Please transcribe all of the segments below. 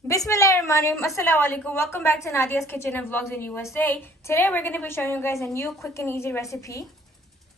Bismillahirrahmanirrahim. Assalamu alaikum. Welcome back to Nadia's Kitchen and Vlogs in USA. Today we're going to be showing you guys a new quick and easy recipe.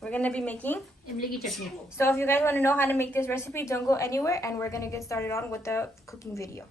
We're going to be making Imli ki chutney. So if you guys want to know how to make this recipe, don't go anywhere and we're going to get started on with the cooking video.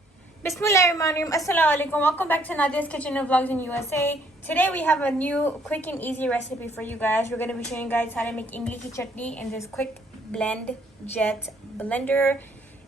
Bismillahirrahmanirrahim. Assalamu alaikum. Welcome back to Nadia's Kitchen and Vlogs in USA. Today we have a new quick and easy recipe for you guys. We're going to be showing you guys how to make Imli ki chutney in this quick blend jet blender.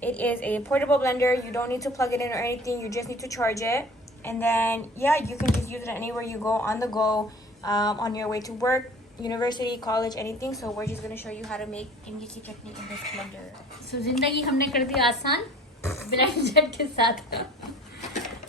It is a portable blender. You don't need to plug it in or anything. You just need to charge it. And then, yeah, you can just use it anywhere you go, on the go, on your way to work, university, college, anything. So we're just going to show you how to make imli ki chutney in this blender. So जिंदगी हमने कर दी आसान blend jet के साथ.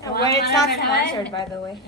Well, it's not sponsored, by the way.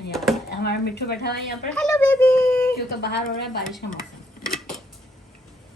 हमारा मिट्टू बैठा हुआ है यहाँ पर. Hello, baby. क्योंकि बाहर हो रहा है बारिश का मौसम.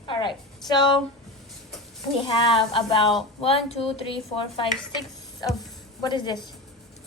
All right. So we have about 1, 2, 3, 4, 5, 6 of, what is this?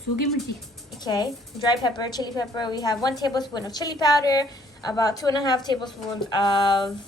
सूखी मिर्ची. Okay, dry pepper, chili pepper. We have 1 tablespoon of chili powder, about 2.5 tablespoons of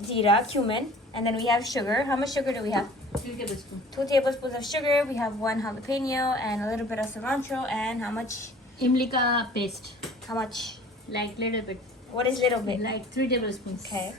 zira, cumin, and then we have sugar. How much sugar do we have? 2 tablespoons. 2 tablespoons of sugar. We have 1 jalapeno and a little bit of cilantro. And how much? इमली का paste. How much? Like little bit. What is little bit? Like 3 tablespoons. Okay.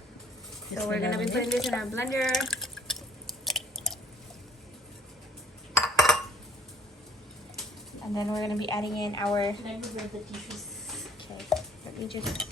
So we're gonna be putting this in our blender. And then we're gonna be adding in our. Let me grab the tissues. Okay. Let me just.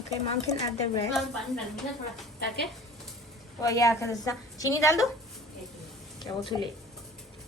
Okay, mom can add the rest. पानी डाल दूँगा थोड़ा ताकि. Well, yeah, because it's not. Chini dal do? Okay, well, too late.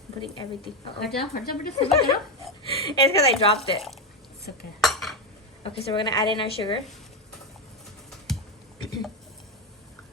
I'm putting everything. हट जा बेटा सभी करो. It's because I dropped it. It's okay. Okay, so we're gonna add in our sugar.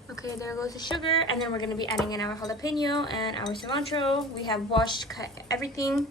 Okay, there goes the sugar, and then we're gonna be adding in our jalapeno and our cilantro. We have washed, cut everything.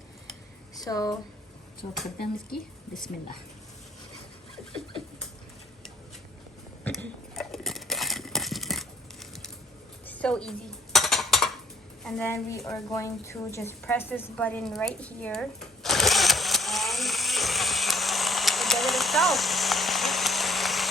So करते हैं हम इसकी बिस्मिल्लाह. So easy. And then we are going to just press this button right here and give it a go.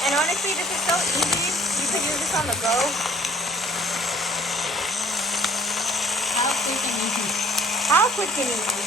And honestly, this is so easy. You could use this on the go. How quick and easy. How quick and easy.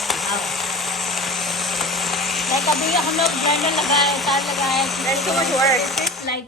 Like अभी हम लोग blender लगाए, तार लगाए. That's too much work. Like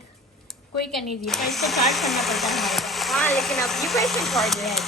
quick and easy. पर इसको charge करना पड़ता है हमारे पास. हाँ, लेकिन अब you guys can charge it.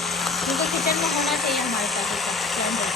क्योंकि किचन में होना चाहिए हमारे पास blender.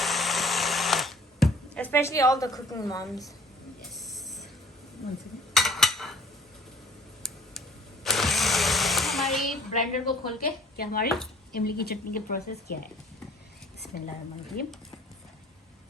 Especially all the cooking moms. Yes. हमारी ब्लेंडर को खोल के कि हमारी इमली की चटनी की प्रोसेस क्या है. बिस्मिल्लाहिर्रहमानिर्रहीम.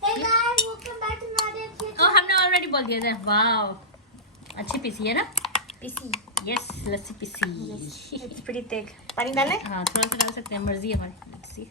Hey guys, welcome back to Nadia's Kitchen. हमने ऑलरेडी बोल दिया था. वाओ, अच्छी पीसी है ना. Pissy. Yes, lassi PC. It's pretty thick. पानी डालना है? हाँ, थोड़ा सा डाल सकते हैं, मर्जी है हमारी. लस्सी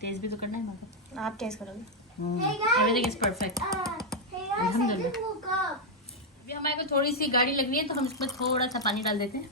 तेज भी तो करना है हमारा. आप टेस्ट करोगे. Hey guys. Everything is perfect. Hey guys, I just woke up. अभी हमारे को थोड़ी सी गाढ़ी लग रही है तो हम इसमें थोड़ा सा पानी डाल देते हैं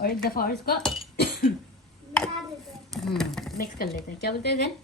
और एक दफ़ा और इसको मिला देते हैं. मिक्स कर लेते हैं. क्या बोलते हैं then?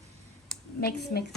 Mix.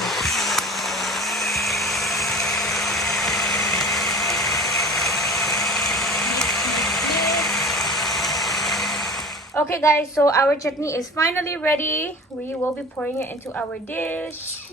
Okay guys, so our chutney is finally ready. We will be pouring it into our dish.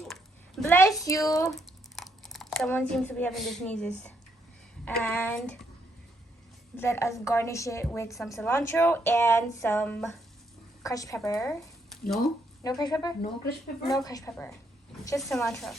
Bless you. Someone seems to be having the sneezes. And let us garnish it with some cilantro and some crushed pepper. No No crushed pepper? crushed pepper. No crushed pepper. Just cilantro.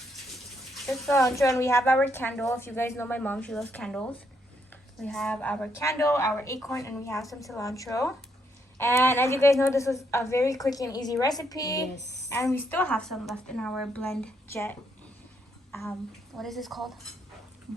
Just cilantro. And we have our candle. If you guys know my mom, she loves candles. We have our candle, our acorn, and we have some cilantro. And as you guys know, this was a very quick and easy recipe. Yes. And we still have some left in our blend jet. What is this called?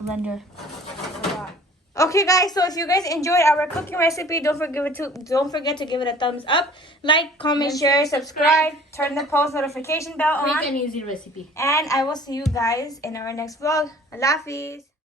Blender. Okay, guys. So if you guys enjoyed our cooking recipe, don't forget to give it a thumbs up, like, comment, share, subscribe, turn the post notification bell on. Quick and easy recipe. And I will see you guys in our next vlog. Allah Hafiz.